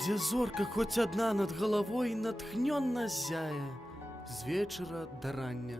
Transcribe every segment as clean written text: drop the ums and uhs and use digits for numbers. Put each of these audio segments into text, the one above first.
Дзе зорка хоць адна над галавой натхнённа зяе з вечара да рання.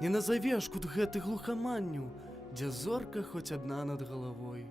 Не назавеш кут гэты глухаманню, дзе зорка хоць адна над галавой.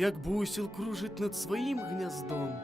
Як бусел кружыць над сваім гняздом,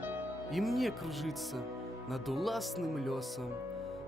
і мне кружыцца над уласным лёсам.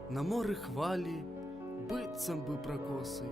На моры хвалі, быццам бы пракосы,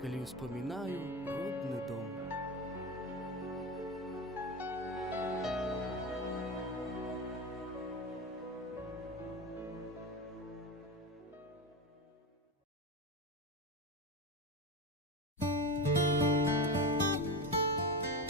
калі ўспамінаю родны дом.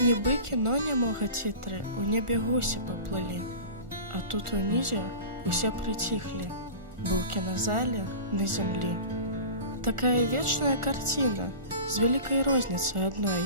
Нібы кіно нямога цітры у небе гусі паплылі, а тут унізе усе прыціхлі, бо ў кіназале на зямлі. Такая вечная карціна з вялікай розніцай адной,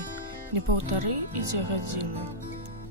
не паўтары ідзе гадзіны,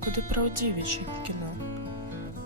куды праўдзівейчы кіно.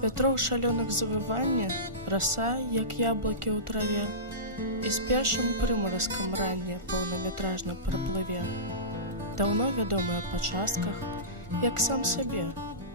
Вятроў шалёных завывання, раса, як яблыкі ў траве, і з першым прымаразкам ранне паўнаметражна праплыве. Даўно вядомая па частках, як сам сабе,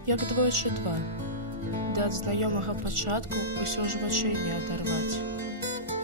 як двойчы два. Ды ад знаёмага пачатку ўсё ж вачэй не адарваць.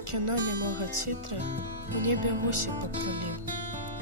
Кіно нямога цітры у небе гусі паплылі,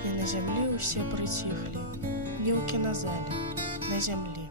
і на зямлі ўсе прыціхлі, не ў кіназале, на зямлі.